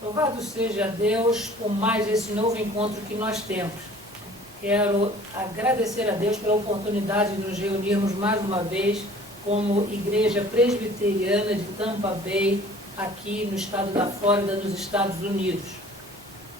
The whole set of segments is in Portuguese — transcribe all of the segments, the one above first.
Louvado seja Deus por mais esse novo encontro que nós temos. Quero agradecer a Deus pela oportunidade de nos reunirmos mais uma vez como Igreja Presbiteriana de Tampa Bay, aqui no estado da Flórida, nos Estados Unidos.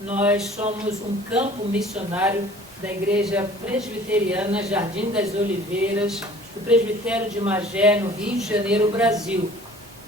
Nós somos um campo missionário da Igreja Presbiteriana Jardim das Oliveiras, do Presbitério de Magé, no Rio de Janeiro, Brasil.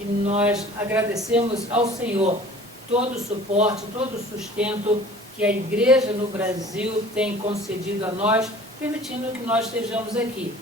E nós agradecemos ao Senhor todo o suporte, todo o sustento que a Igreja no Brasil tem concedido a nós, permitindo que nós estejamos aqui.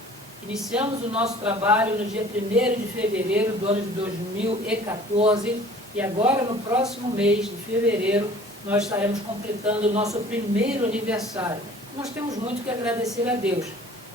Iniciamos o nosso trabalho no dia 1º de fevereiro do ano de 2014 e agora, no próximo mês de fevereiro, nós estaremos completando o nosso primeiro aniversário. Nós temos muito que agradecer a Deus.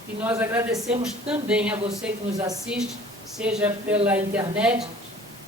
E nós agradecemos também a você que nos assiste, seja pela internet,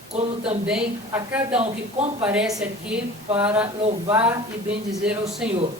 como também a cada um que comparece aqui para louvar e bendizer ao Senhor.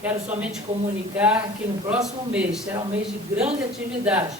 Quero somente comunicar que no próximo mês será um mês de grande atividade,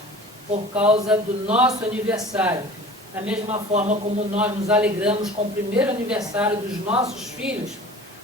por causa do nosso aniversário. Da mesma forma como nós nos alegramos com o primeiro aniversário dos nossos filhos,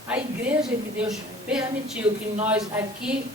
a igreja que Deus permitiu que nós aqui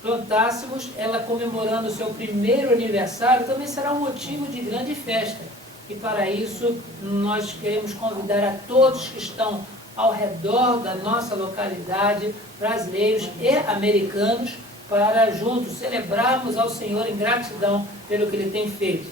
plantássemos, ela comemorando o seu primeiro aniversário, também será um motivo de grande festa. E para isso, nós queremos convidar a todos que estão ao redor da nossa localidade, brasileiros e americanos, para juntos celebrarmos ao Senhor em gratidão pelo que Ele tem feito.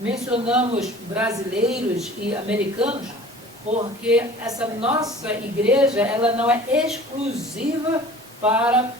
Mencionamos brasileiros e americanos porque essa nossa igreja, ela não é exclusiva para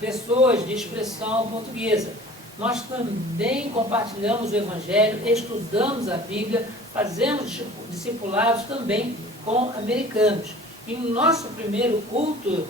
pessoas de expressão portuguesa. Nós também compartilhamos o Evangelho, estudamos a Bíblia, fazemos discipulados também com americanos. E no nosso primeiro culto,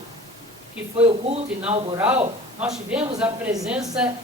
que foi o culto inaugural, nós tivemos a presença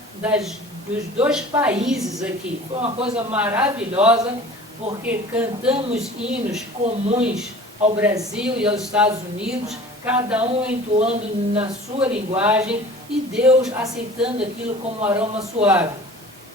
dos dois países aqui. Foi uma coisa maravilhosa, porque cantamos hinos comuns ao Brasil e aos Estados Unidos, cada um entoando na sua linguagem e Deus aceitando aquilo como um aroma suave.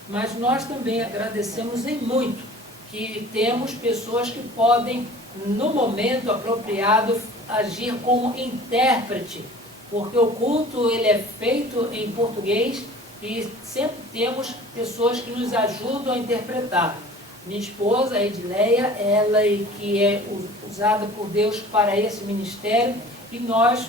Mas nós também agradecemos em muito que temos pessoas que podem, no momento apropriado, agir como intérprete, porque o culto ele é feito em português e sempre temos pessoas que nos ajudam a interpretar. Minha esposa, a Edileia, ela que é usada por Deus para esse ministério, e nós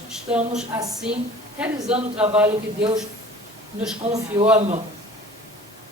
estamos, assim, realizando o trabalho que Deus nos confiou à mão.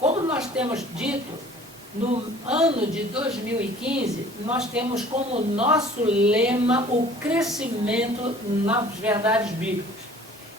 Como nós temos dito, no ano de 2015, nós temos como nosso lema o crescimento nas verdades bíblicas.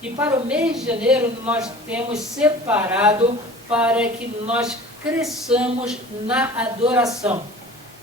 E para o mês de janeiro, nós temos separado para que nós cresçamos na adoração.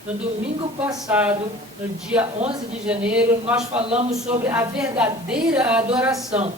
No domingo passado, no dia 11 de janeiro, nós falamos sobre a verdadeira adoração.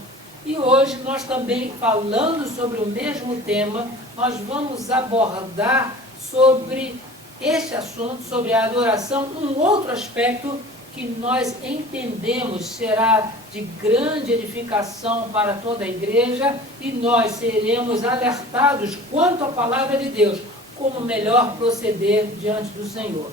E hoje nós também, falando sobre o mesmo tema, nós vamos abordar sobre este assunto, sobre a adoração, um outro aspecto que nós entendemos será de grande edificação para toda a igreja, e nós seremos alertados quanto à palavra de Deus, como melhor proceder diante do Senhor.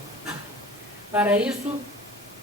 Para isso,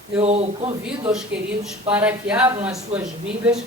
eu convido aos queridos para que abram as suas Bíblias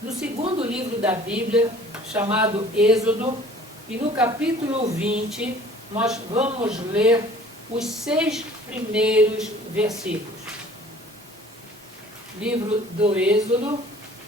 no segundo livro da Bíblia, chamado Êxodo, e no capítulo 20, nós vamos ler os 6 primeiros versículos. Livro do Êxodo,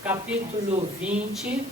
capítulo 20,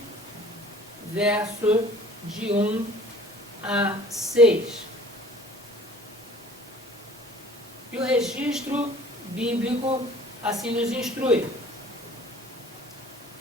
verso de 1 a 6. E o registro bíblico assim nos instrui.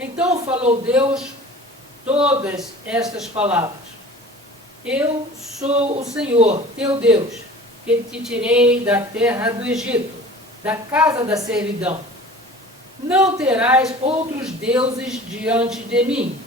Então falou Deus todas estas palavras. Eu sou o Senhor, teu Deus, que te tirei da terra do Egito, da casa da servidão. Não terás outros deuses diante de mim.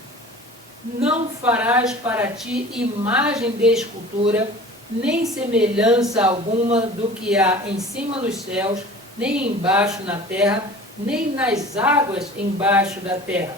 Não farás para ti imagem de escultura, nem semelhança alguma do que há em cima dos céus, nem embaixo na terra, nem nas águas embaixo da terra.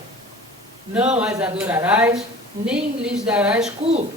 Não as adorarás, nem lhes darás culto,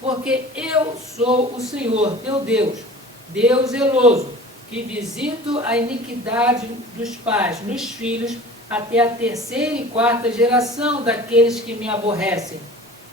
porque eu sou o Senhor, teu Deus, Deus zeloso, que visito a iniquidade dos pais nos filhos até a terceira e quarta geração daqueles que me aborrecem.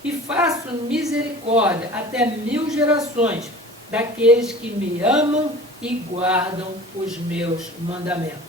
E faço misericórdia até 1000 gerações daqueles que me amam e guardam os meus mandamentos.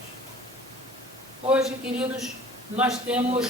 Hoje, queridos, nós temos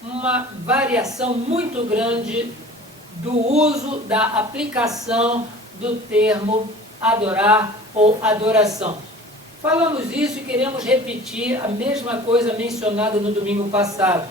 uma variação muito grande do uso, da aplicação do termo adorar ou adoração. Falamos isso e queremos repetir a mesma coisa mencionada no domingo passado.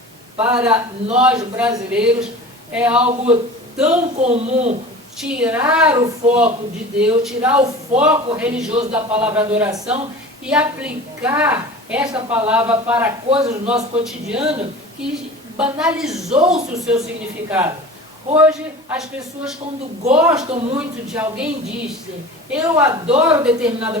Para nós brasileiros é algo tão comum tirar o foco de Deus, tirar o foco religioso da palavra adoração e aplicar esta palavra para coisas do nosso cotidiano que banalizou-se o seu significado. Hoje, as pessoas, quando gostam muito de alguém, dizem: eu adoro determinada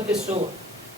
pessoa.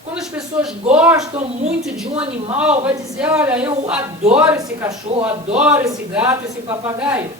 Quando as pessoas gostam muito de um animal, vai dizer: olha, eu adoro esse cachorro, adoro esse gato, esse papagaio.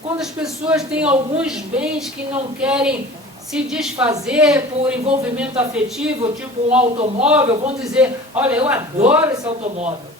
Quando as pessoas têm alguns bens que não querem se desfazer por envolvimento afetivo, tipo um automóvel, vão dizer: olha, eu adoro esse automóvel.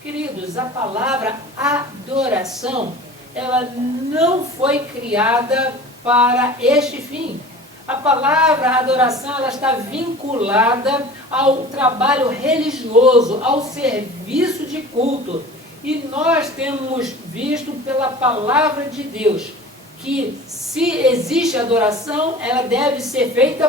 Queridos, a palavra adoração, ela não foi criada para este fim. A palavra adoração, ela está vinculada ao trabalho religioso, ao serviço de culto. E nós temos visto pela palavra de Deus que, se existe adoração, ela deve ser feita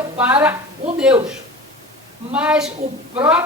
para o Deus. Mas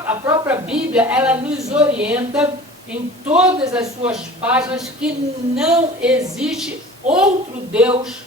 a própria Bíblia, ela nos orienta em todas as suas páginas que não existe outro Deus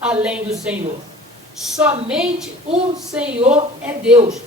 além do Senhor. Somente o Senhor é Deus.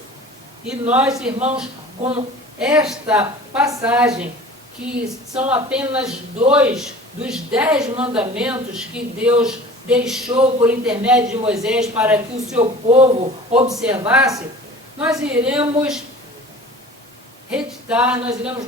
E nós, irmãos, com esta passagem, que são apenas 2 dos 10 mandamentos que Deus deixou por intermédio de Moisés para que o seu povo observasse, nós iremos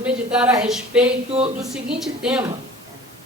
meditar a respeito do seguinte tema: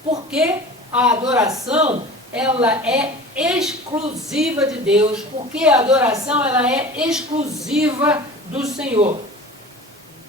por que a adoração ela é exclusiva de Deus? Por que a adoração ela é exclusiva do Senhor?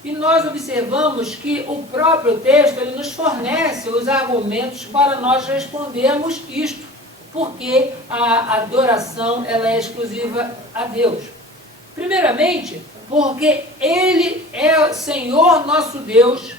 E nós observamos que o próprio texto ele nos fornece os argumentos para nós respondermos isto. Por que a adoração ela é exclusiva a Deus? Primeiramente, porque Ele é o Senhor nosso Deus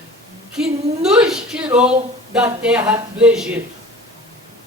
que nos tirou da terra do Egito.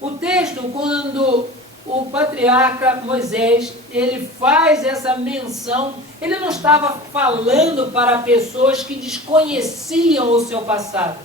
O texto, quando o patriarca Moisés, ele faz essa menção, ele não estava falando para pessoas que desconheciam o seu passado.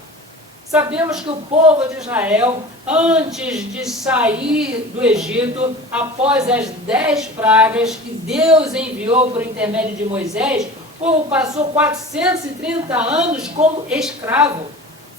Sabemos que o povo de Israel, antes de sair do Egito, após as 10 pragas que Deus enviou por intermédio de Moisés, o povo passou 430 anos como escravo.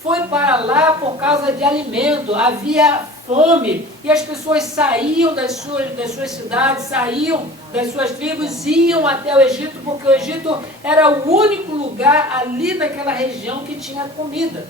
Foi para lá por causa de alimento, havia fome, e as pessoas saíam das suas cidades, saíam das suas tribos, iam até o Egito, porque o Egito era o único lugar ali naquela região que tinha comida.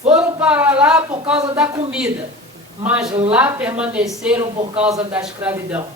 Foram para lá por causa da comida, mas lá permaneceram por causa da escravidão.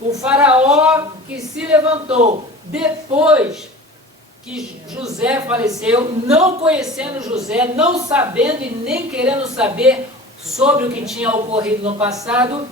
O faraó que se levantou depois que José faleceu, não conhecendo José, não sabendo e nem querendo saber sobre o que tinha ocorrido no passado,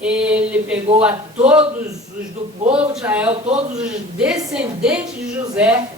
ele pegou a todos os do povo de Israel, todos os descendentes de José,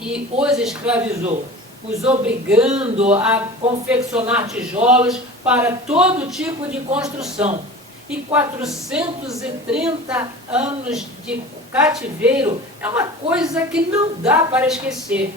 e os escravizou, os obrigando a confeccionar tijolos para todo tipo de construção. E 430 anos de cativeiro é uma coisa que não dá para esquecer.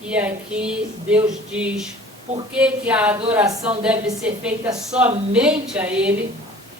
E aqui Deus diz: por que a adoração deve ser feita somente a Ele?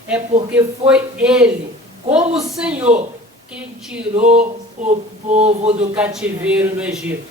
É porque foi Ele, como Senhor, que tirou o povo do cativeiro no Egito.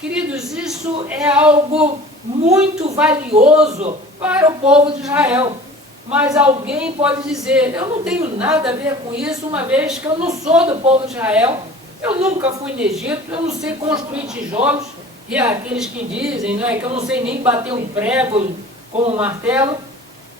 Queridos, isso é algo muito valioso para o povo de Israel. Mas alguém pode dizer: eu não tenho nada a ver com isso, uma vez que eu não sou do povo de Israel, eu nunca fui no Egito, eu não sei construir tijolos. E há aqueles que dizem, né, que eu não sei nem bater um prego com um martelo.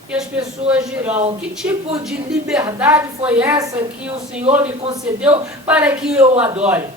E as pessoas dirão: que tipo de liberdade foi essa que o Senhor me concedeu para que eu o adore?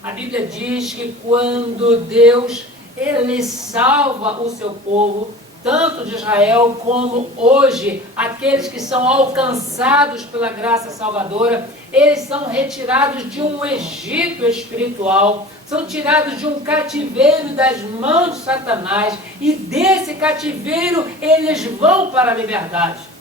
A Bíblia diz que quando Deus, Ele salva o seu povo, tanto de Israel como hoje, aqueles que são alcançados pela graça salvadora, eles são retirados de um Egito espiritual, são tirados de um cativeiro das mãos de Satanás, e desse cativeiro eles vão para a liberdade.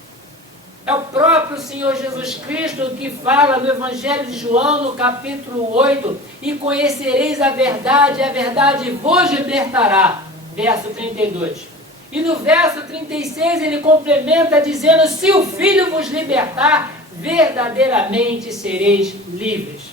É o próprio Senhor Jesus Cristo que fala no Evangelho de João, no capítulo 8, e conhecereis a verdade vos libertará, verso 32. E no verso 36 ele complementa dizendo: se o Filho vos libertar, verdadeiramente sereis livres.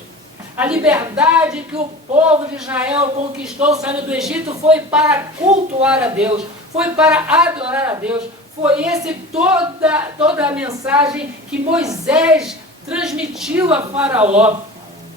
A liberdade que o povo de Israel conquistou saindo do Egito foi para cultuar a Deus, foi para adorar a Deus. Foi esse toda a mensagem que Moisés transmitiu a Faraó.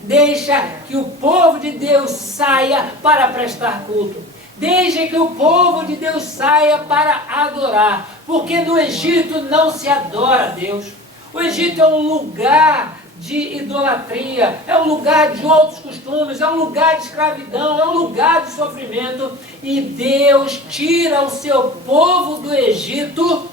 Deixa que o povo de Deus saia para prestar culto. Deixa que o povo de Deus saia para adorar. Porque no Egito não se adora a Deus. O Egito é um lugar de idolatria, é um lugar de outros costumes, é um lugar de escravidão, é um lugar de sofrimento. E Deus tira o seu povo do Egito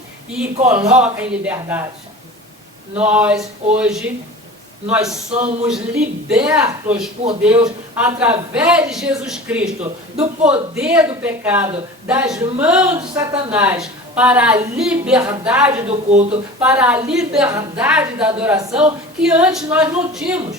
e coloca em liberdade. Nós, hoje, nós somos libertos por Deus através de Jesus Cristo, do poder do pecado, das mãos de Satanás, para a liberdade do culto, para a liberdade da adoração, que antes nós não tínhamos.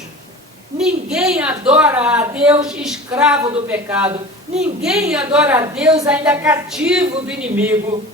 Ninguém adora a Deus escravo do pecado, ninguém adora a Deus ainda cativo do inimigo.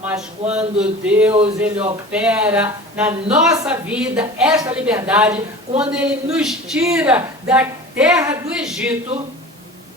Mas quando Deus, Ele opera na nossa vida esta liberdade, quando Ele nos tira da terra do Egito,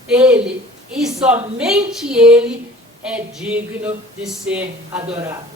Ele, e somente Ele, é digno de ser adorado.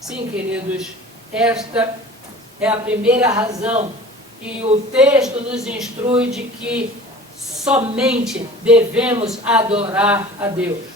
Sim, queridos, esta é a primeira razão que o texto nos instrui de que somente devemos adorar a Deus.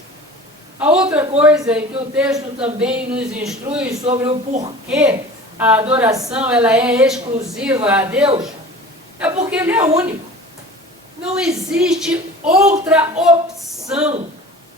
A outra coisa é que o texto também nos instrui sobre o porquê a adoração ela é exclusiva a Deus, é porque Ele é único. Não existe outra opção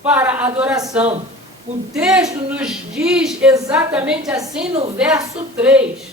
para a adoração. O texto nos diz exatamente assim no verso 3.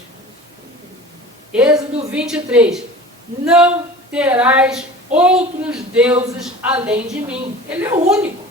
Êxodo 23. Não terás outros deuses além de mim. Ele é o único.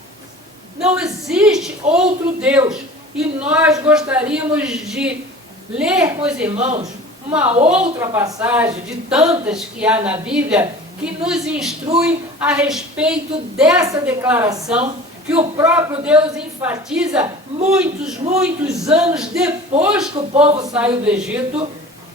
Não existe outro Deus. E nós gostaríamos de ler com os irmãos uma outra passagem de tantas que há na Bíblia que nos instrui a respeito dessa declaração que o próprio Deus enfatiza muitos anos depois que o povo saiu do Egito,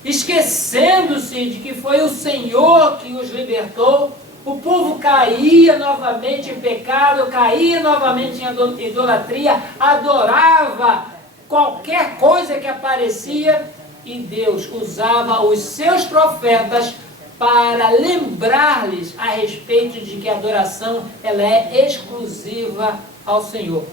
esquecendo-se de que foi o Senhor que os libertou. O povo caía novamente em pecado, caía novamente em idolatria, adorava qualquer coisa que aparecia, e Deus usava os seus profetas para lembrar-lhes a respeito de que a adoração ela é exclusiva ao Senhor.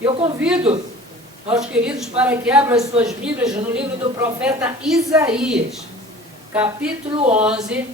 Eu convido aos queridos para que abram as suas Bíblias no livro do profeta Isaías, capítulo 11,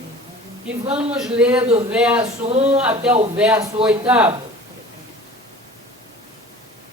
e vamos ler do verso 1 até o verso 8.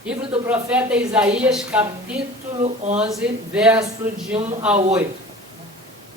Livro do profeta Isaías, capítulo 11, verso de 1 a 8.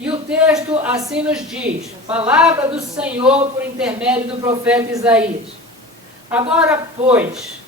E o texto assim nos diz: palavra do Senhor por intermédio do profeta Isaías. Agora, pois,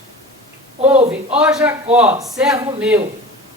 ouve, ó Jacó, servo meu,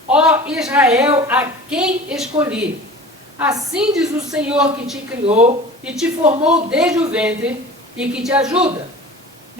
ó Israel, a quem escolhi. Assim diz o Senhor que te criou e te formou desde o ventre e que te ajuda.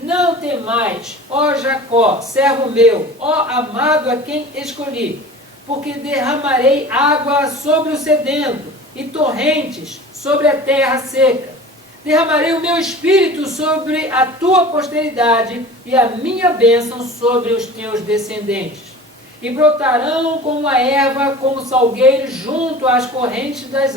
Não temais, ó Jacó, servo meu, ó amado a quem escolhi, porque derramarei água sobre o sedento e torrentes sobre a terra seca. Derramarei o meu espírito sobre a tua posteridade e a minha bênção sobre os teus descendentes. E brotarão como a erva, como salgueiro junto às correntes das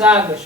águas.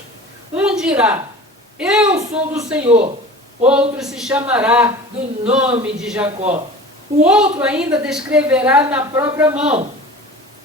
Um dirá: eu sou do Senhor. Outro se chamará do nome de Jacó. O outro ainda descreverá na própria mão: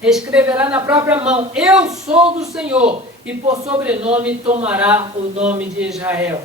escreverá na própria mão: eu sou do Senhor, e por sobrenome tomará o nome de Israel.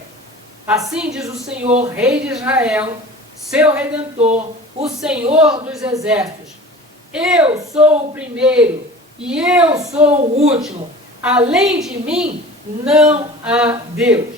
Assim diz o Senhor, Rei de Israel, seu Redentor, o Senhor dos exércitos: eu sou o primeiro e eu sou o último. Além de mim não há Deus.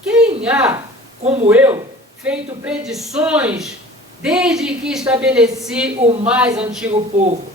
Quem há, como eu, feito predições desde que estabeleci o mais antigo povo?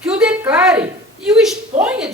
Que o declare e o exponha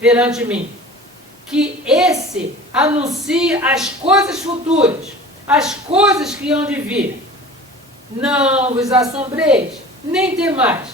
perante mim. Que esse anuncie as coisas futuras, as coisas que hão de vir. Não vos assombreis, nem temais.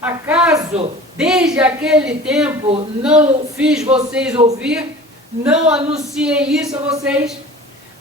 Acaso, desde aquele tempo, não fiz vocês ouvir? Não anunciei isso a vocês?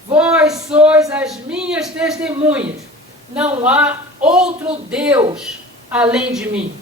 Vós sois as minhas testemunhas. Não há outro Deus além de mim.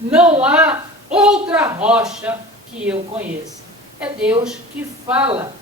Não há outra rocha que eu conheça. É Deus que fala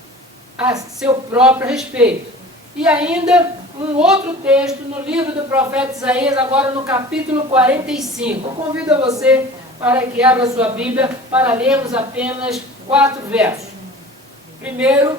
a seu próprio respeito. E ainda um outro texto no livro do profeta Isaías, agora no capítulo 45. Eu convido a você para que abra sua Bíblia para lermos apenas 4 versos. Primeiro,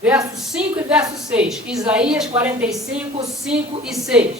verso 5 e verso 6. Isaías 45, 5 e 6.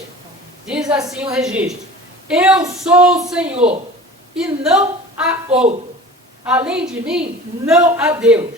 Diz assim o registro: eu sou o Senhor, e não há outro. Além de mim, não há Deus.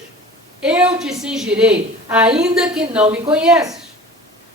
Eu te cingirei, ainda que não me conheces,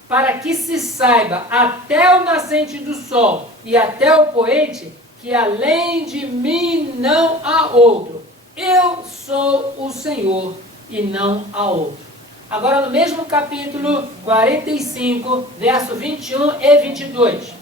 para que se saiba até o nascente do sol e até o poente, que além de mim não há outro. Eu sou o Senhor e não há outro. Agora no mesmo capítulo 45, verso 21 e 22.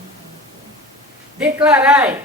Declarai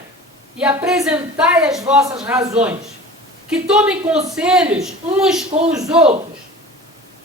e apresentai as vossas razões, que tomem conselhos uns com os outros.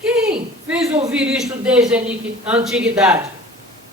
Quem fez ouvir isto desde a antiguidade?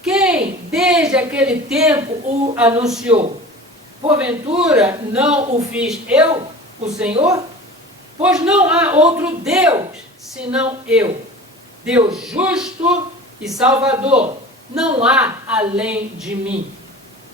Quem desde aquele tempo o anunciou? Porventura não o fiz eu, o Senhor? Pois não há outro Deus senão eu, Deus justo e salvador. Não há além de mim.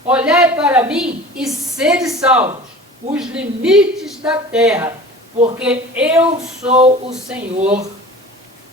Olhai para mim e sede salvos, os limites da terra, porque eu sou o Senhor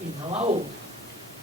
e não há outro.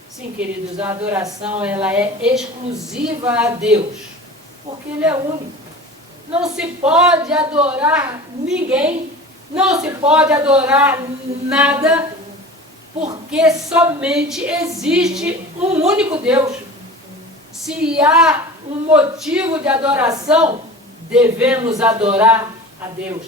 Sim, queridos, a adoração ela é exclusiva a Deus, porque Ele é único. Não se pode adorar ninguém, não se pode adorar nada, porque somente existe um único Deus. Se há um motivo de adoração, devemos adorar a Deus.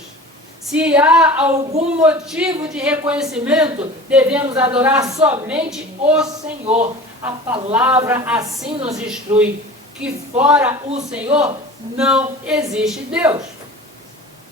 Se há algum motivo de reconhecimento, devemos adorar somente o Senhor. A palavra assim nos instrui, que fora o Senhor não existe Deus.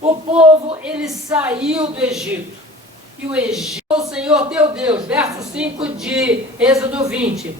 O povo, ele saiu do Egito. E o Egito é o Senhor teu Deus. Verso 5 de Êxodo 20.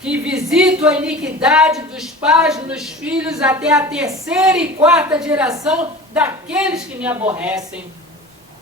Que visito a iniquidade dos pais nos filhos até a 3ª e 4ª geração daqueles que me aborrecem.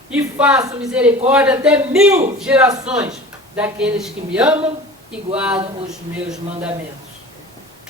E faço misericórdia até 1000 gerações daqueles que me amam e guardam os meus mandamentos.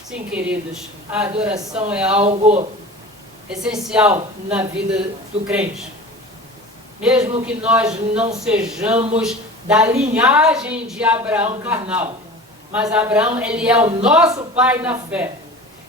Sim, queridos, a adoração é algo essencial na vida do crente. Mesmo que nós não sejamos da linhagem de Abraão carnal, mas Abraão, ele é o nosso pai na fé.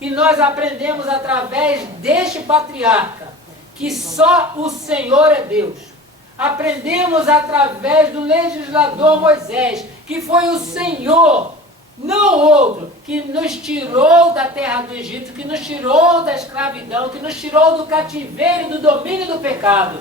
E nós aprendemos através deste patriarca que só o Senhor é Deus. Aprendemos através do legislador Moisés, que foi o Senhor, não outro, que nos tirou da terra do Egito, que nos tirou da escravidão, que nos tirou do cativeiro e do domínio do pecado.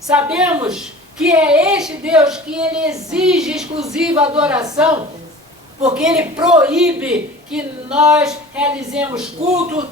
Sabemos que é este Deus que ele exige exclusiva adoração, porque ele proíbe que nós realizemos culto,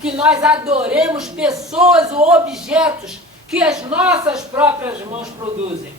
que nós adoremos pessoas ou objetos que as nossas próprias mãos produzem.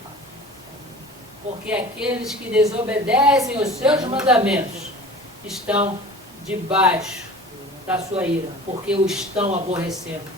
Porque aqueles que desobedecem os seus mandamentos estão debaixo da sua ira, porque o estão aborrecendo.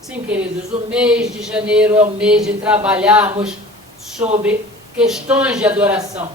Sim, queridos, o mês de janeiro é o mês de trabalharmos sobre questões de adoração.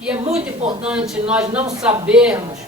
E é muito importante nós não sabermos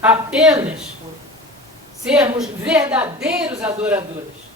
apenas sermos verdadeiros adoradores.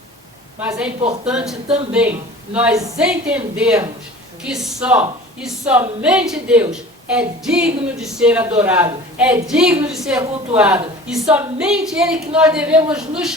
Mas é importante também nós entendermos que só e somente Deus é digno de ser adorado, é digno de ser cultuado, e somente Ele que nós devemos nos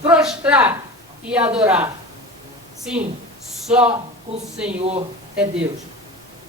prostrar e adorar. Sim, só o Senhor é Deus.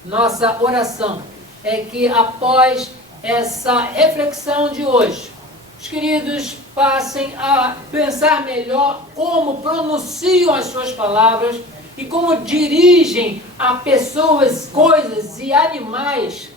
Nossa oração é que após essa reflexão de hoje, os queridos passem a pensar melhor como pronunciam as suas palavras e como dirigem a pessoas, coisas e animais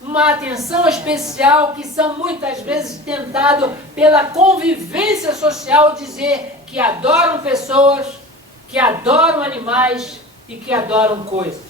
uma atenção especial que são muitas vezes tentados pela convivência social dizer que adoram pessoas, que adoram animais e que adoram coisas.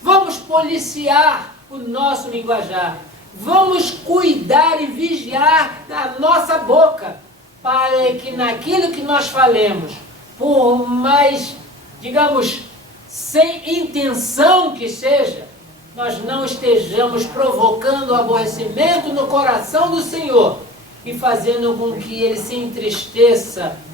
Vamos policiar o nosso linguajar. Vamos cuidar e vigiar da nossa boca, para que naquilo que nós falemos, por mais, digamos, sem intenção que seja, nós não estejamos provocando aborrecimento no coração do Senhor e fazendo com que Ele se entristeça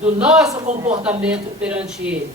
do nosso comportamento perante Ele.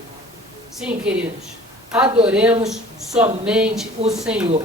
Sim, queridos, adoremos somente o Senhor.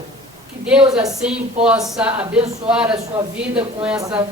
Que Deus assim possa abençoar a sua vida com essa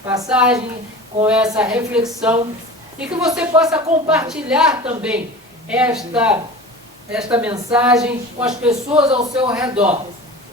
passagem, com essa reflexão, e que você possa compartilhar também esta mensagem com as pessoas ao seu redor.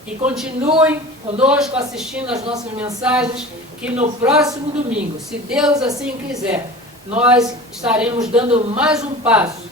E continuem conosco assistindo as nossas mensagens, que no próximo domingo, se Deus assim quiser, nós estaremos dando mais um passo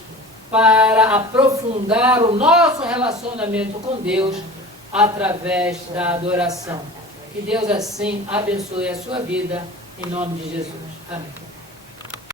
para aprofundar o nosso relacionamento com Deus através da adoração. Que Deus assim abençoe a sua vida, em nome de Jesus. Amém.